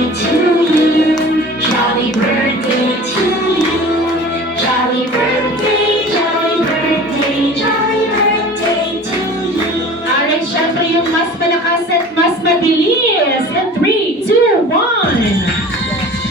birthday to you. Jolly birthday to you. Jolly birthday, jolly birthday, jolly birthday to you. Alright, syempre yung mas malakas at mas mabilis. In 3, 2, 1.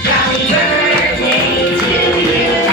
Jolly birthday to you.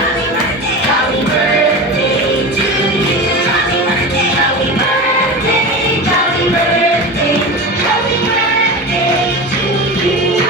Jolly birthday to you. Jolly birthday, jolly birthday, jolly birthday, jolly birthday to you.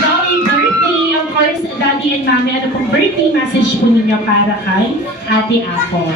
Jolly birthday! Of course, Daddy and Mommy, ano pong birthday message po ninyo para kay Ate Apple?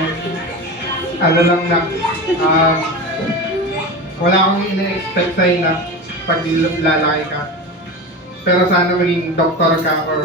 Ano lang na, wala akong ina-expect sa'yo na pag lalaki ka. Pero sana maging doktor ka or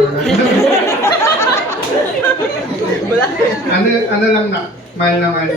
ano lang na, mahal na mahal.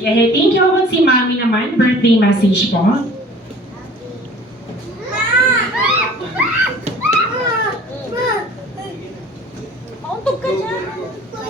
Yeah, thank you po si Mommy naman. Birthday message po.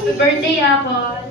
Happy birthday, Apple.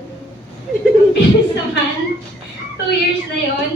Bilis naman. 2 years na yun.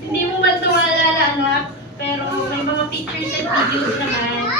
Hindi mo man ito maalala, anak. Pero may mga pictures and videos naman.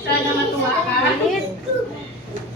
Sana matuwa ka.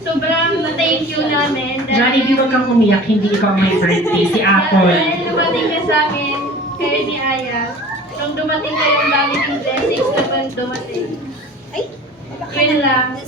Sobrang na-thank you namin. Johnny, huwag kang umiyak. Hindi ikaw may birthday. Si Apple. Dahil dumating ka sa amin, kayo ni Aya. Nung dumating kayo, ang dami ng blessings naman dumating. Yun lang.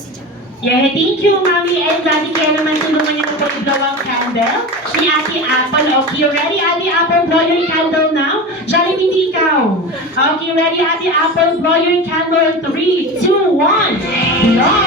Yeah, thank you, Mommy and Daddy. Kaya naman tulungan niyo na po i-blow ang candle. Si Ate Apple. Okay, ready, Ate Apple? Blow your candle now. Johnny, hindi ikaw. Okay, ready, Ate Apple? Blow your candle in 3, 2, 1. Blow!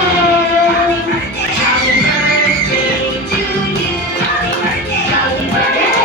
Jolly birthday to you. Jolly birthday, jolly birthday,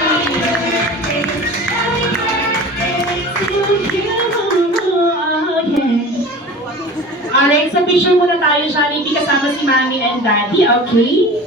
jolly birthday, jolly birthday to you. Alright, so picture muna tayo, Jollibee, kasama si Mommy and Daddy, okay?